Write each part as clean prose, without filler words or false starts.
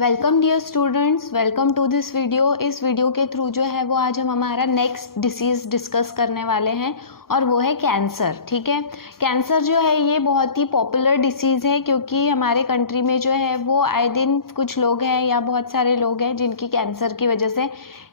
Welcome dear students, welcome to this video. इस video के through जो है वो आज हम हमारा नेक्स्ट डिसीज़ डिस्कस करने वाले हैं और वो है कैंसर। ठीक है, कैंसर जो है ये बहुत ही पॉपुलर डिसीज़ है क्योंकि हमारे कंट्री में जो है वो आए दिन कुछ लोग हैं या बहुत सारे लोग हैं जिनकी कैंसर की वजह से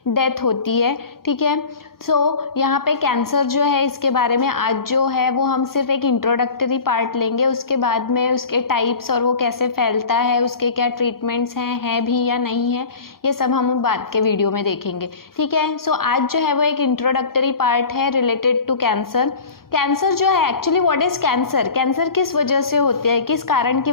डेथ होती है। ठीक है, सो यहाँ पे कैंसर जो है इसके बारे में आज जो है वो हम सिर्फ एक इंट्रोडक्टरी पार्ट लेंगे, उसके बाद में उसके टाइप्स और वो कैसे फैलता है, उसके क्या ट्रीटमेंट्स हैं भी या नहीं है, ये सब हम बाद के वीडियो में देखेंगे। ठीक है, सो आज जो है वो एक इंट्रोडक्टरी पार्ट है रिलेटेड टू कैंसर। कैंसर जो है actually what is cancer, cancer किस वजह से होता है, किस कारण की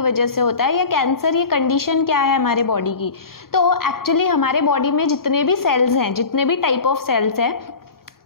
वजह से होता है, या कैंसर ये कंडीशन क्या है हमारे बॉडी की। तो एक्चुअली हमारे बॉडी में जितने भी सेल्स हैं, जितने भी टाइप ऑफ सेल्स हैं,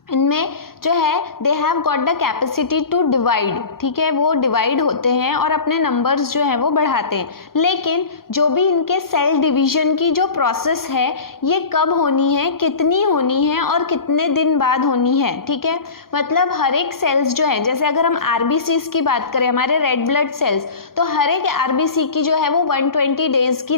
इनमें जो है they have got the capacity to divide. ठीक है, वो डिवाइड होते हैं और अपने नंबर्स जो है वो बढ़ाते हैं। लेकिन जो भी इनके सेल डिवीजन की जो प्रोसेस है ये कब होनी है, कितनी होनी है और कितने दिन बाद होनी है। ठीक है, मतलब हर एक सेल्स जो है, जैसे अगर हम आरबीसीज की बात करें, हमारे रेड ब्लड सेल्स, तो हर एक आरबीसी की जो है वो 120 डेज की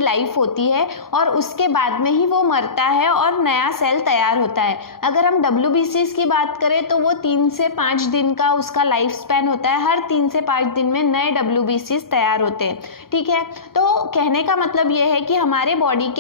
लाइफ होती है और उसके बाद में ही वो मरता है और नया सेल तैयार होता है। अगर हम डब्ल्यूबीसीज की बात करें तो वो 3 से 5 दिन का उसका लाइफ स्पैन होता है, हर 3 से 5 दिन में नए डब्ल्यूबीसीज तैयार होते हैं। ठीक है, तो कहने का मतलब ये है कि हमारे बॉडी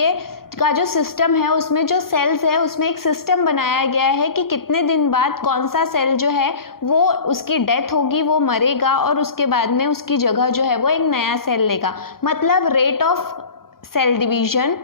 का जो सिस्टम है उसमें जो सेल्स है उसमें एक सिस्टम बनाया गया है कि कितने दिन बाद कौन सा सेल जो है वो उसकी डेथ होगी, वो मरेगा और उसके बाद में उसकी जगह जो है वो एक नया सेल लेगा। मतलब rate of cell division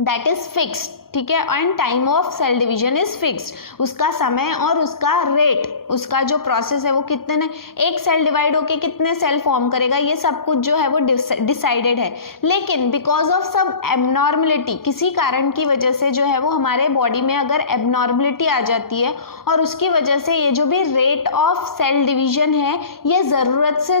that is fixed. ठीक है, and time of cell division is fixed. उसका समय और उसका रेट, उसका जो प्रोसेस है वो कितने, एक सेल डिवाइड होके कितने सेल फॉर्म करेगा, ये सब कुछ जो है वो डिसाइडेड है। लेकिन बिकॉज ऑफ सब एबनॉर्मलिटी, किसी कारण की वजह से जो है वो हमारे बॉडी में अगर एबनॉर्मलिटी आ जाती है और उसकी वजह से ये जो भी रेट ऑफ सेल डिवीजन है ये ज़रूरत से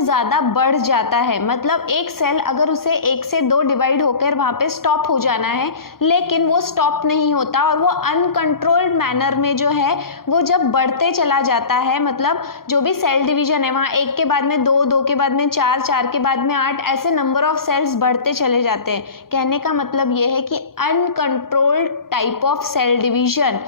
ज़्यादा बढ़ जाता है। मतलब एक सेल अगर उसे 1 से 2 डिवाइड होकर वहाँ पे स्टॉप हो जाना है, लेकिन वो स्टॉप नहीं होता और वो अनकंट्रोल्ड मैनर में जो है वो जब बढ़ते चला जाता है, मतलब जो भी सेल डिवीजन है वहाँ 1 के बाद में 2, 2 के बाद में 4, 4 के बाद में 8, ऐसे नंबर ऑफ सेल्स बढ़ते चले जाते हैं। कहने का मतलब ये है कि uncontrolled type of cell division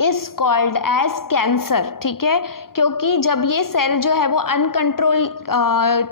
is called as cancer. ठीक है, क्योंकि जब ये सेल जो है वो अनकंट्रोल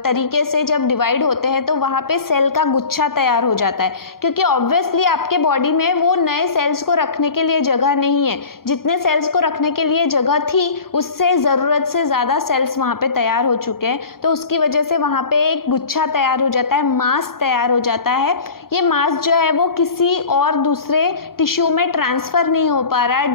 तरीके से जब डिवाइड होते हैं तो वहाँ पे सेल का गुच्छा तैयार हो जाता है, क्योंकि ऑब्वियसली आपके बॉडी में वो नए सेल्स को रखने के लिए जगह नहीं है। जितने सेल्स को रखने के लिए जगह थी उससे ज़रूरत से ज़्यादा सेल्स वहाँ पे तैयार हो चुके हैं, तो उसकी वजह से वहाँ पे एक गुच्छा तैयार हो जाता है, मास तैयार हो जाता है। ये मास जो है वो किसी और दूसरे टिश्यू में ट्रांसफ़र नहीं हो पा रहा है,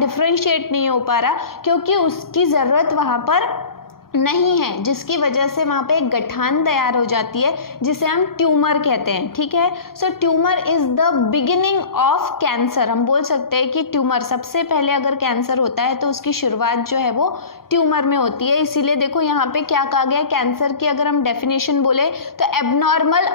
डिफ्रेंशिएट नहीं हो पा रहा, क्योंकि उसकी ज़रूरत वहाँ पर नहीं है, जिसकी वजह से वहाँ पे एक गठान तैयार हो जाती है जिसे हम ट्यूमर कहते हैं। ठीक है, so tumour is the beginning of cancer. हम बोल सकते हैं कि ट्यूमर सबसे पहले अगर कैंसर होता है तो उसकी शुरुआत जो है वो ट्यूमर में होती है। इसीलिए देखो यहाँ पे क्या कहा गया, कैंसर की अगर हम डेफिनेशन बोले तो abnormal,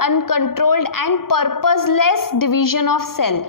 uncontrolled and purposeless division of cell.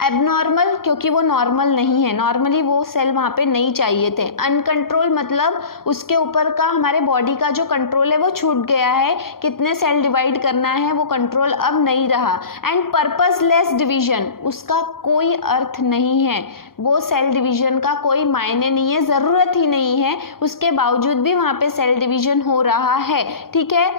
Abnormal क्योंकि वो नॉर्मल नहीं है, नॉर्मली वो सेल वहाँ पे नहीं चाहिए थे। अनकंट्रोल मतलब उसके ऊपर का हमारे बॉडी का जो कंट्रोल है वो छूट गया है, कितने सेल डिवाइड करना है वो कंट्रोल अब नहीं रहा। एंड पर्पसलेस डिवीजन, उसका कोई अर्थ नहीं है, वो सेल डिवीजन का कोई मायने नहीं है, ज़रूरत ही नहीं है, उसके बावजूद भी वहाँ पे सेल डिवीजन हो रहा है। ठीक है,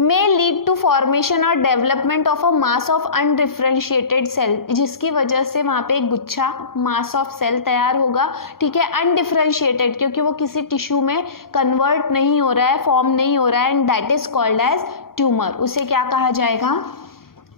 मे लीड टू फॉर्मेशन और development of a mass of undifferentiated cell, जिसकी वजह से वहाँ पे एक गुच्छा मास ऑफ सेल तैयार होगा। ठीक है, अनडिफ्रेंशिएटेड क्योंकि वो किसी टिश्यू में कन्वर्ट नहीं हो रहा है, फॉर्म नहीं हो रहा है, and that is called as tumour. उसे क्या कहा जाएगा,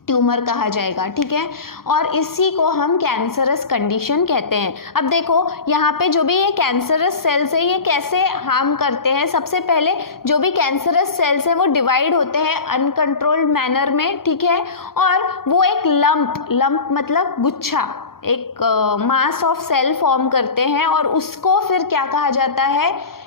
ट्यूमर कहा जाएगा। ठीक है, और इसी को हम कैंसरस कंडीशन कहते हैं। अब देखो यहाँ पे जो भी ये कैंसरस सेल्स है ये कैसे हार्म करते हैं। सबसे पहले जो भी कैंसरस सेल्स है वो डिवाइड होते हैं अनकंट्रोल्ड मैनर में। ठीक है, और वो एक लंप मतलब गुच्छा, एक मास ऑफ सेल फॉर्म करते हैं और उसको फिर क्या कहा जाता है,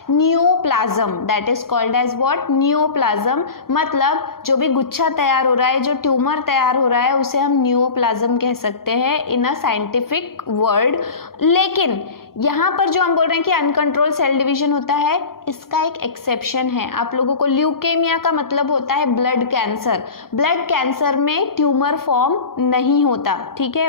neoplasm. That is called as what, neoplasm. मतलब जो भी गुच्छा तैयार हो रहा है, जो ट्यूमर तैयार हो रहा है, उसे हम न्यूप्लाज्म कह सकते हैं इन अ साइंटिफिक वर्ड। लेकिन यहाँ पर जो हम बोल रहे हैं कि अनकंट्रोल सेल डिवीजन होता है, इसका एक एक्सेप्शन है। आप लोगों को ल्यूकेमिया का मतलब होता है ब्लड कैंसर। ब्लड कैंसर में ट्यूमर फॉर्म नहीं होता, ठीक है,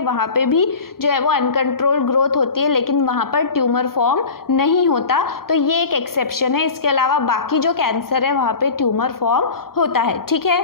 वहाँ पे भी जो है वो अनकंट्रोल्ड ग्रोथ होती है, लेकिन वहाँ पर ट्यूमर फॉर्म नहीं होता। तो ये एक एक्सेप्शन है। इसके अलावा बाकी जो कैंसर है वहाँ पे ट्यूमर फॉर्म होता है, ठीक है।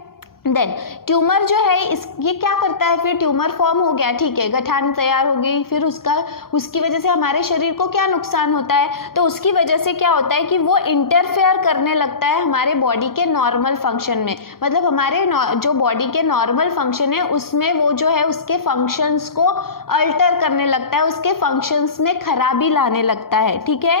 देन ट्यूमर जो है ये क्या करता है, फिर ट्यूमर फॉर्म हो गया, ठीक है, गठान तैयार हो गई, फिर उसकी वजह से हमारे शरीर को क्या नुकसान होता है, तो उसकी वजह से क्या होता है कि वो इंटरफेयर करने लगता है हमारे बॉडी के नॉर्मल फंक्शन में। मतलब हमारे जो बॉडी के नॉर्मल फंक्शन है उसमें वो जो है उसके फंक्शंस को अल्टर करने लगता है, उसके फंक्शंस में खराबी लाने लगता है, ठीक है,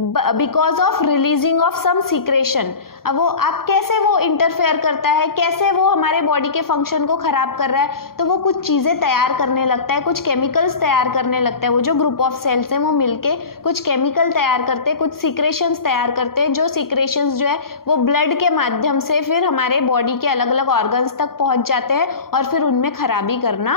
because of releasing of some secretion. अब वो आप कैसे वो इंटरफेयर करता है, कैसे वो हमारे बॉडी के फंक्शन को खराब कर रहा है, तो वो कुछ चीज़ें तैयार करने लगता है, कुछ केमिकल्स तैयार करने लगता है। वो जो ग्रुप ऑफ सेल्स हैं वो मिलके कुछ केमिकल तैयार करते हैं, कुछ सीक्रेशंस तैयार करते हैं, जो सीक्रेशंस जो है वो ब्लड के माध्यम से फिर हमारे बॉडी के अलग अलग ऑर्गन्स तक पहुंच जाते हैं और फिर उनमें खराबी करना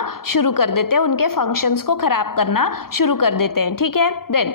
शुरू कर देते हैं, उनके फंक्शंस को खराब करना शुरू कर देते हैं, ठीक है। देन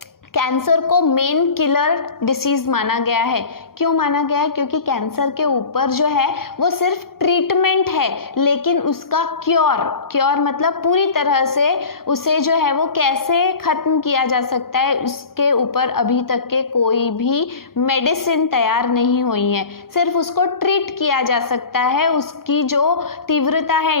कैंसर को मेन किलर डिसीज माना गया है। क्यों माना गया है? क्योंकि कैंसर के ऊपर जो है वो सिर्फ ट्रीटमेंट है, लेकिन उसका क्योर मतलब पूरी तरह से उसे जो है वो कैसे खत्म किया जा सकता है, उसके ऊपर अभी तक के कोई भी मेडिसिन तैयार नहीं हुई है। सिर्फ उसको ट्रीट किया जा सकता है, उसकी जो तीव्रता है,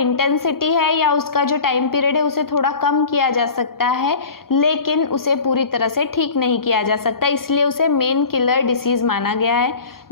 इंटेंसिटी है, या उसका जो टाइम पीरियड है उसे थोड़ा कम किया जा सकता है, लेकिन उसे पूरी तरह से ठीक नहीं किया जा सकता, इसलिए उसे मेन किलर डिसीज माना गया है।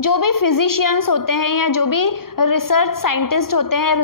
जो भी फिजिशियंस होते हैं या जो भी रिसर्च साइंटिस्ट होते हैं,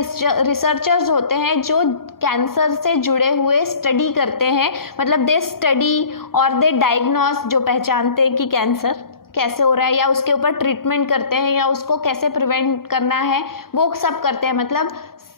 रिसर्चर्स होते हैं जो कैंसर से जुड़े हुए स्टडी करते हैं, मतलब दे स्टडी और दे डायग्नोस, जो पहचानते हैं कि कैंसर कैसे हो रहा है या उसके ऊपर ट्रीटमेंट करते हैं या उसको कैसे प्रिवेंट करना है, वो सब करते हैं। मतलब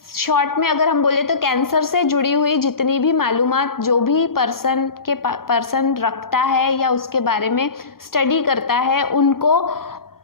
शॉर्ट में अगर हम बोले तो कैंसर से जुड़ी हुई जितनी भी मालूमात जो भी पर्सन रखता है या उसके बारे में स्टडी करता है, उनको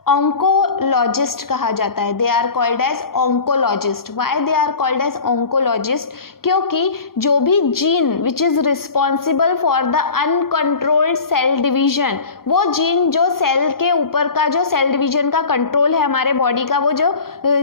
ऑन्कोलॉजिस्ट कहा जाता है। They are called as oncologist. Why they are called as oncologist? क्योंकि जो भी gene which is responsible for the uncontrolled cell division, वो जीन जो सेल के ऊपर का जो सेल डिवीजन का कंट्रोल है हमारे बॉडी का, वो जो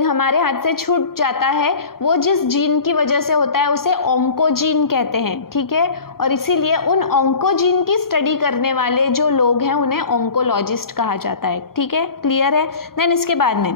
हमारे हाथ से छूट जाता है, वो जिस जीन की वजह से होता है उसे ऑन्कोजीन कहते हैं, ठीक है। और इसीलिए उन ऑन्कोजीन की स्टडी करने वाले जो लोग हैं उन्हें ऑन्कोलॉजिस्ट कहा जाता है, ठीक है, क्लियर है। देन इसके बाद में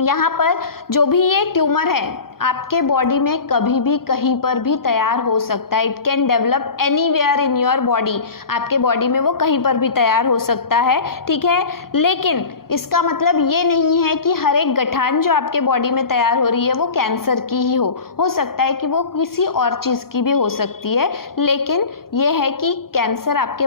यहाँ पर जो भी ये ट्यूमर है आपके बॉडी में कभी भी कहीं पर भी तैयार हो सकता है। It can develop anywhere in your body. आपके बॉडी में वो कहीं पर भी तैयार हो सकता है, ठीक है। लेकिन इसका मतलब ये नहीं है कि हर एक गठान जो आपके बॉडी में तैयार हो रही है वो कैंसर की ही हो सकता है कि वो किसी और चीज़ की भी हो सकती है, लेकिन ये है कि कैंसर आपके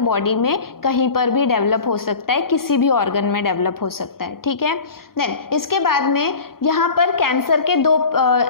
बॉडी में कहीं पर भी डेवलप हो सकता है, किसी भी ऑर्गन में डेवलप हो सकता है, ठीक है। देन इसके बाद में यहाँ पर कैंसर के दो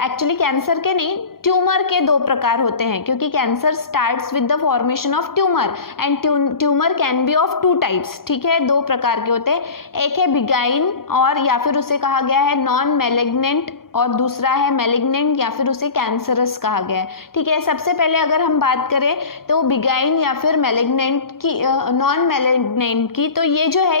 एक्चुअली कैंसर के नहीं, ट्यूमर के दो प्रकार होते हैं, क्योंकि cancer starts with the formation of tumour and tumour can be of two types, ठीक है, दो प्रकार के होते हैं। एक है बिगाइन और या फिर उसे कहा गया है नॉन मैलिग्नेंट, और दूसरा है मैलिग्नेंट या फिर उसे कैंसरस कहा गया है, ठीक है। सबसे पहले अगर हम बात करें तो बिगाइन या फिर मैलिग्नेंट की, नॉन मैलिग्नेंट की, तो ये जो है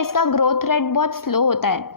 इसका ग्रोथ रेट बहुत स्लो होता है।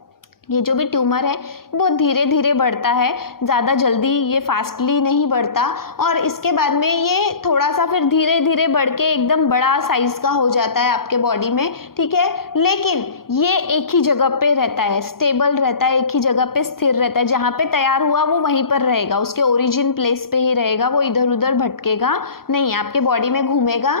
ये जो भी ट्यूमर है बहुत धीरे धीरे बढ़ता है, ज़्यादा जल्दी ये फास्टली नहीं बढ़ता, और इसके बाद में ये थोड़ा सा फिर धीरे धीरे बढ़ के एकदम बड़ा साइज का हो जाता है आपके बॉडी में, ठीक है। लेकिन ये एक ही जगह पे रहता है, स्टेबल रहता है, एक ही जगह पे स्थिर रहता है, जहाँ पे तैयार हुआ वो वहीं पर रहेगा, उसके ओरिजिन प्लेस पे ही रहेगा, वो इधर उधर भटकेगा नहीं, आपके बॉडी में घूमेगा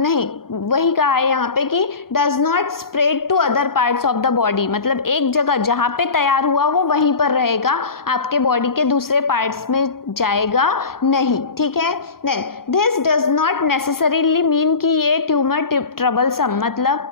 नहीं। वही कहा है यहाँ पे कि does not spread to other parts of the body, मतलब एक जगह जहाँ पे तैयार हुआ वो वहीं पर रहेगा, आपके बॉडी के दूसरे पार्ट्स में जाएगा नहीं, ठीक है। Then this does not necessarily mean कि ये ट्यूमर ट्रबलसम, मतलब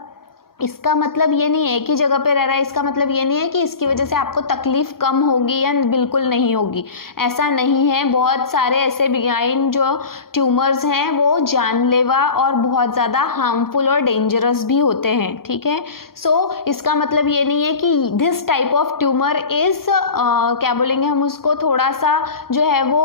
इसका मतलब ये नहीं है एक ही जगह पे रह रहा है, इसका मतलब ये नहीं है कि इसकी वजह से आपको तकलीफ कम होगी या बिल्कुल नहीं होगी, ऐसा नहीं है। बहुत सारे ऐसे बिगाइन जो ट्यूमर्स हैं वो जानलेवा और बहुत ज़्यादा हार्मफुल और डेंजरस भी होते हैं, ठीक है। सो इसका मतलब ये नहीं है कि this type of tumour is क्या बोलेंगे हम उसको, थोड़ा सा जो है वो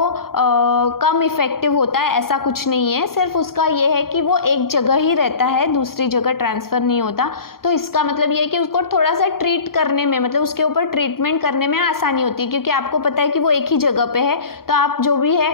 कम इफेक्टिव होता है, ऐसा कुछ नहीं है। सिर्फ उसका ये है कि वो एक जगह ही रहता है, दूसरी जगह ट्रांसफ़र नहीं होता, तो इसका मतलब ये है कि उसको थोड़ा सा ट्रीट करने में, मतलब उसके ऊपर ट्रीटमेंट करने में आसानी होती है, क्योंकि आपको पता है कि वो एक ही जगह पे है। तो आप जो भी है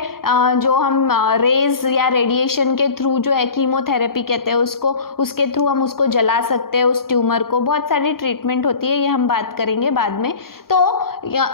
जो हम रेज या रेडिएशन के थ्रू जो है कीमोथेरेपी कहते हैं उसको, उसके थ्रू हम उसको जला सकते हैं उस ट्यूमर को। बहुत सारी ट्रीटमेंट होती है, ये हम बात करेंगे बाद में। तो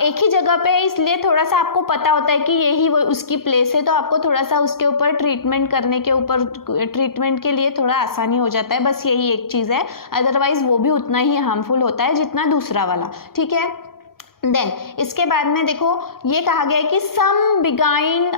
एक ही जगह पे है, इसलिए थोड़ा सा आपको पता होता है कि यही वो उसकी प्लेस है, तो आपको थोड़ा सा उसके ऊपर ट्रीटमेंट करने के ऊपर ट्रीटमेंट के लिए थोड़ा आसानी हो जाता है, बस यही एक चीज़ है। अदरवाइज वो भी उतना ही हार्मफुल होता है जितना दूसरा वाला, ठीक है। देन इसके बाद में देखो ये कहा गया है कि सम बिगाइन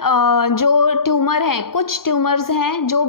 जो ट्यूमर हैं, कुछ ट्यूमर्स हैं जो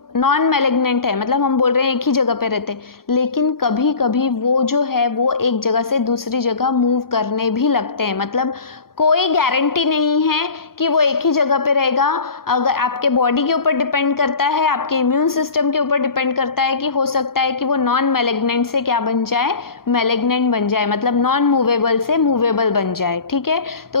नॉन मैलिग्नेंट है, मतलब हम बोल रहे हैं एक ही जगह पे रहते हैं, लेकिन कभी कभी वो जो है वो एक जगह से दूसरी जगह मूव करने भी लगते हैं। मतलब कोई गारंटी नहीं है कि वो एक ही जगह पे रहेगा। अगर आपके बॉडी के ऊपर डिपेंड करता है, आपके इम्यून सिस्टम के ऊपर डिपेंड करता है कि हो सकता है कि वो नॉन मैलिग्नेंट से क्या बन जाए, मैलिग्नेंट बन जाए, मतलब नॉन मूवेबल से मूवेबल बन जाए, ठीक है। तो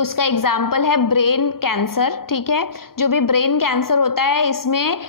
उसका एग्जाम्पल है ब्रेन कैंसर, ठीक है। जो भी ब्रेन कैंसर होता है इसमें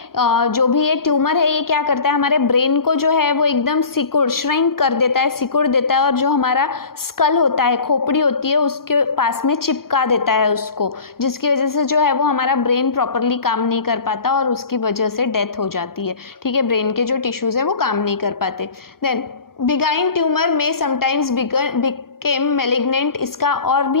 जो भी ये ट्यूमर है ये क्या करता है, हमारे ब्रेन को जो है वो एकदम श्रिंक कर देता है, सिकुड़ देता है, और जो हमारा स्कल होता है, खोपड़ी होती है, उसके पास में चिपका देता है उसको, जिसकी वजह से जो है वो हमारा ब्रेन प्रॉपरली काम नहीं कर पाता और उसकी वजह से डेथ हो जाती है, ठीक है। ब्रेन के जो टिश्यूज है वो काम नहीं कर पाते। देन बिगाइन ट्यूमर में समटाइम्स बिकेम मैलिग्नेंट, इसका और भी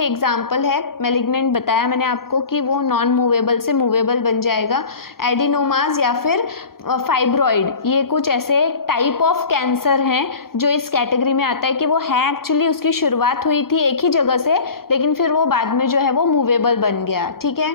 एग्जाम्पल है। मैलिग्नेंट बताया मैंने आपको कि वो नॉन मूवेबल से मूवेबल बन जाएगा। एडिनोमास या फिर फाइब्रॉइड, ये कुछ ऐसे टाइप ऑफ कैंसर हैं जो इस कैटेगरी में आता है कि वो है एक्चुअली उसकी शुरुआत हुई थी एक ही जगह से, लेकिन फिर वो बाद में जो है वो मूवेबल बन गया, ठीक है।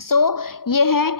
सो ये है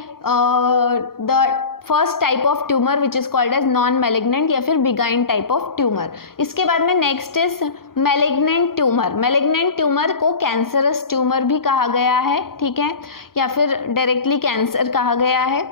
the first type of tumour which is called as non malignant या फिर बिगाइन टाइप ऑफ ट्यूमर। इसके बाद में next is malignant tumour. Malignant tumour को कैंसरस ट्यूमर भी कहा गया है, ठीक है, या फिर डायरेक्टली कैंसर कहा गया है।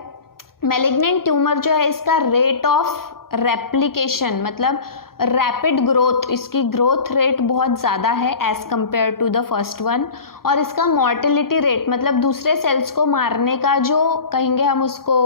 मैलिग्नेंट ट्यूमर जो है इसका रेट ऑफ रेप्लिकेशन, मतलब रैपिड ग्रोथ, इसकी ग्रोथ रेट बहुत ज़्यादा है as compare to the first one. और इसका मॉर्टेलिटी रेट, मतलब दूसरे सेल्स को मारने का जो कहेंगे हम उसको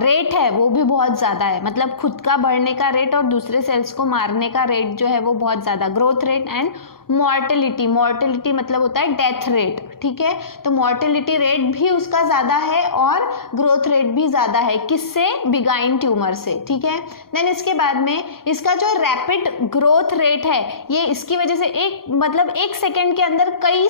रेट है वो भी बहुत ज़्यादा है, मतलब खुद का बढ़ने का रेट और दूसरे सेल्स को मारने का रेट जो है वो बहुत ज़्यादा, growth rate and mortality. Mortality मतलब होता है डेथ रेट, ठीक है। तो मॉर्टेलिटी रेट भी उसका ज़्यादा है और ग्रोथ रेट भी ज़्यादा है, किससे, बिगाइन ट्यूमर से, ठीक है। देन इसके बाद में इसका जो रैपिड ग्रोथ रेट है ये इसकी वजह से एक सेकेंड के अंदर कई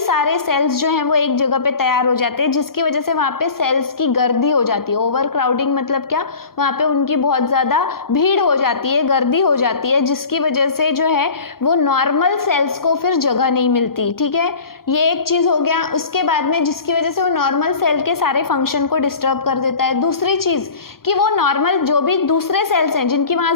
सारे सेल्स जो हैं वो एक जगह पे तैयार हो जाते हैं, जिसकी वजह से वहाँ पे सेल्स की गर्दी हो जाती है। ओवर क्राउडिंग मतलब क्या, वहाँ पे उनकी बहुत ज़्यादा भीड़ हो जाती है, गर्दी हो जाती है, जिसकी वजह से जो है वो नॉर्मल सेल्स को फिर जगह नहीं मिलती, ठीक है। ये एक चीज़ हो गया। उसके बाद में जिसकी वजह से वो नॉर्मल सेल के सारे फंक्शन को डिस्टर्ब कर देता है। दूसरी चीज़ कि वो नॉर्मल जो भी दूसरे सेल्स हैं जिनकी वहाँ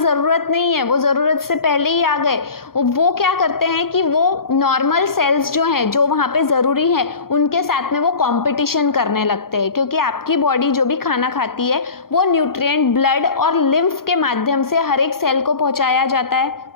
ज़रूरत नहीं है, वो ज़रूरत से पहले ही आ गए, वो क्या करते हैं कि वो नॉर्मल सेल्स जो हैं जो वहाँ पे ज़रूरी है उनके साथ में वो कंपटीशन करने लगते हैं, क्योंकि आपकी बॉडी जो भी खाना खाती है वो न्यूट्रिएंट ब्लड और लिम्फ के माध्यम से हर एक सेल को पहुँचाया जाता है।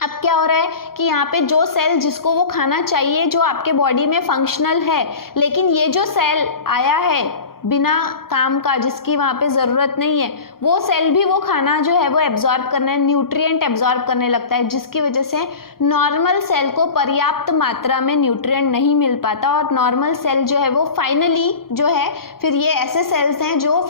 अब क्या हो रहा है कि यहाँ पे जो सेल जिसको वो खाना चाहिए, जो आपके बॉडी में फंक्शनल है, लेकिन ये जो सेल आया है बिना काम का, जिसकी वहाँ पे ज़रूरत नहीं है, वो सेल भी वो खाना जो है वो एब्जॉर्ब करने, न्यूट्रिएंट एब्जॉर्ब करने लगता है, जिसकी वजह से नॉर्मल सेल को पर्याप्त मात्रा में न्यूट्रिएंट नहीं मिल पाता और नॉर्मल सेल जो है वो फाइनली जो है, फिर ये ऐसे सेल्स हैं जो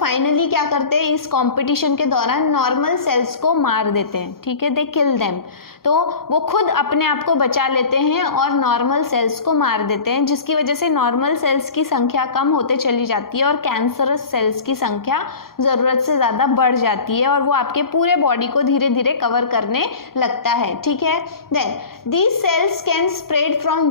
फाइनली क्या करते हैं, इस कंपटीशन के दौरान नॉर्मल सेल्स को मार देते हैं, ठीक है, दे किल देम। तो वो खुद अपने आप को बचा लेते हैं और नॉर्मल सेल्स को मार देते हैं, जिसकी वजह से नॉर्मल सेल्स की संख्या कम होते चली जाती है और कैंसरस सेल्स की संख्या ज़रूरत से ज़्यादा बढ़ जाती है और वो आपके पूरे बॉडी को धीरे धीरे कवर करने लगता है, ठीक है। Then these cells can spread from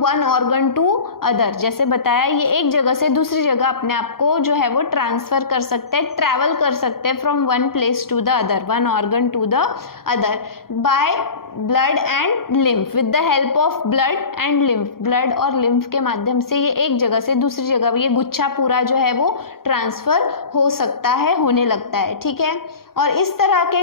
one organ to other, जैसे बताया ये एक जगह से दूसरी जगह अपने आप को जो है वो ट्रांसफ़र कर सकते हैं, ट्रैवल कर सकते हैं from one place to the other, one organ to the other by blood and lymph, with the help of blood and lymph, blood और लिम्फ के माध्यम से ये एक जगह से दूसरी जगह ये गुच्छा पूरा जो है वो ट्रांसफ़र हो सकता है, होने लगता है, ठीक है। और इस तरह के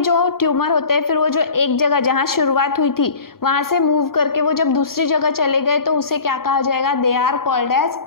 जो ट्यूमर होते हैं फिर वो जो एक जगह जहाँ शुरुआत हुई थी वहाँ से मूव करके वो जब दूसरी जगह चले गए तो उसे क्या कहा जाएगा, they are called as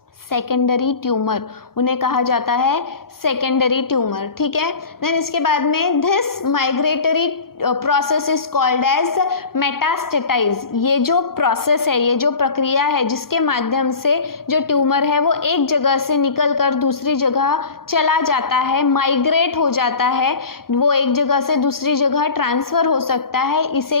secondary tumour, उन्हें कहा जाता है सेकेंडरी ट्यूमर, ठीक है। देन इसके बाद में this migratory process is called as metastasize. ये जो प्रोसेस है, ये जो प्रक्रिया है जिसके माध्यम से जो ट्यूमर है वो एक जगह से निकल कर दूसरी जगह चला जाता है, माइग्रेट हो जाता है, वो एक जगह से दूसरी जगह ट्रांसफर हो सकता है, इसे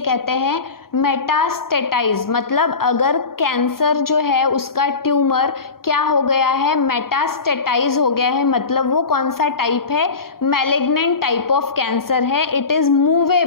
कहते हैं मेटास्टेटाइज। मतलब अगर कैंसर जो है उसका ट्यूमर क्या हो गया है, मेटास्टेटाइज हो गया है, मतलब वो कौन सा टाइप है, मैलिग्नेंट टाइप ऑफ कैंसर है। It is movable.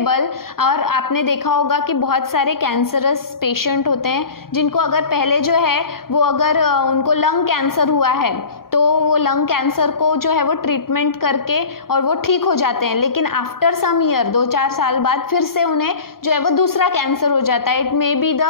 और आपने देखा होगा कि बहुत सारे कैंसरस पेशेंट होते हैं जिनको अगर पहले जो है वो अगर उनको लंग कैंसर हुआ है तो वो लंग कैंसर को जो है वो ट्रीटमेंट करके और वो ठीक हो जाते हैं, लेकिन आफ्टर सम ईयर 2-4 साल बाद फिर से उन्हें जो है वो दूसरा कैंसर हो जाता है। It may be the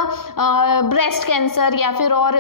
breast cancer या फिर और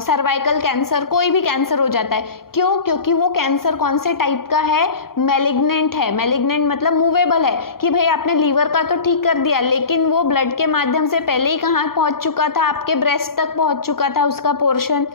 सर्वाइकल कैंसर, कोई भी कैंसर हो जाता है। क्यों? क्योंकि वो कैंसर कौन से टाइप का है, मैलिग्नेंट है। मैलिग्नेंट मतलब मूवेबल है कि भाई आपने लीवर का तो ठीक कर दिया, लेकिन वो ब्लड के माध्यम से पहले ही कहाँ पहुंच चुका था, आपके ब्रेस्ट तक पहुंच चुका था उसका पोर्शन।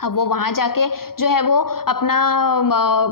अब वो वहाँ जाके जो है वो अपना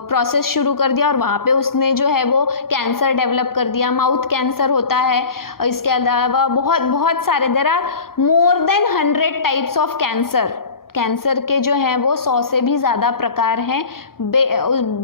प्रोसेस शुरू कर दिया और वहाँ पे उसने जो है वो कैंसर डेवलप कर दिया। माउथ कैंसर होता है। इसके अलावा बहुत बहुत सारे, there are more than 100 types of cancer. Cancer के जो हैं वो 100 से भी ज़्यादा प्रकार हैं।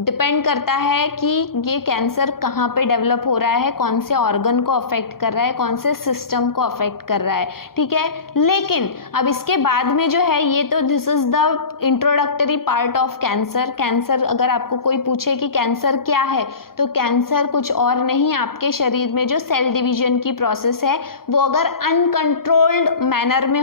डिपेंड करता है कि ये कैंसर कहाँ पे डेवलप हो रहा है, कौन से ऑर्गन को अफेक्ट कर रहा है, कौन से सिस्टम को अफेक्ट कर रहा है, ठीक है। लेकिन अब इसके बाद में जो है ये तो this is the introductory part of cancer. Cancer अगर आपको कोई पूछे कि कैंसर क्या है, तो कैंसर कुछ और नहीं, आपके शरीर में जो सेल डिवीजन की प्रोसेस है वो अगर अनकंट्रोल्ड मैनर में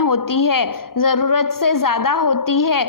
होती है, ज़रूरत से ज़्यादा होती है,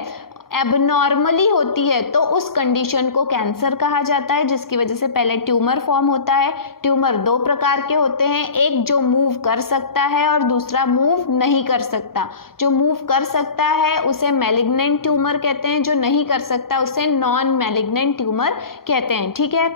एबनॉर्मली होती है, तो उस कंडीशन को कैंसर कहा जाता है, जिसकी वजह से पहले ट्यूमर फॉर्म होता है। ट्यूमर 2 प्रकार के होते हैं, एक जो मूव कर सकता है और दूसरा मूव नहीं कर सकता। जो मूव कर सकता है उसे मैलिग्नेंट ट्यूमर कहते हैं, जो नहीं कर सकता उसे नॉन मैलिग्नेंट ट्यूमर कहते हैं, ठीक है।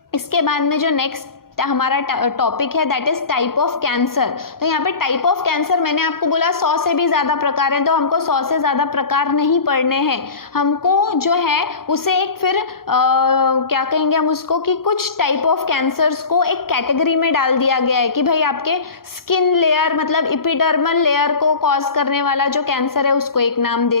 इसके बाद में जो नेक्स्ट हमारा टॉपिक है that is type of cancer. तो यहाँ पे टाइप ऑफ कैंसर मैंने आपको बोला 100 से भी ज़्यादा प्रकार हैं, तो हमको 100 से ज़्यादा प्रकार नहीं पढ़ने हैं, हमको जो है उसे एक फिर क्या कहेंगे हम उसको, कि कुछ टाइप ऑफ कैंसर्स को एक कैटेगरी में डाल दिया गया है कि भाई आपके स्किन लेयर मतलब एपिडर्मल लेयर को कॉज करने वाला जो कैंसर है उसको एक नाम दे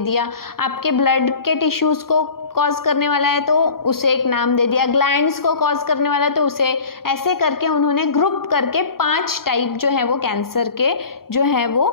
दिया, आपके ब्लड के टिश्यूज़ को कॉज करने वाला है तो उसे एक नाम दे दिया, ग्लैंड्स को कॉज करने वाला है तो उसे, ऐसे करके उन्होंने ग्रुप करके 5 टाइप जो है वो कैंसर के जो है वो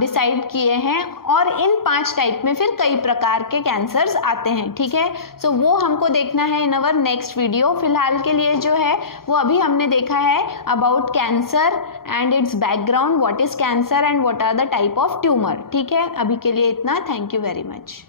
डिसाइड किए हैं। और इन 5 टाइप में फिर कई प्रकार के कैंसर्स आते हैं, ठीक है। सो वो हमको देखना है इन अवर नेक्स्ट वीडियो। फिलहाल के लिए जो है वो अभी हमने देखा है about cancer and its background, what is cancer and what are the type of tumour, ठीक है। अभी के लिए इतना, थैंक यू वेरी मच।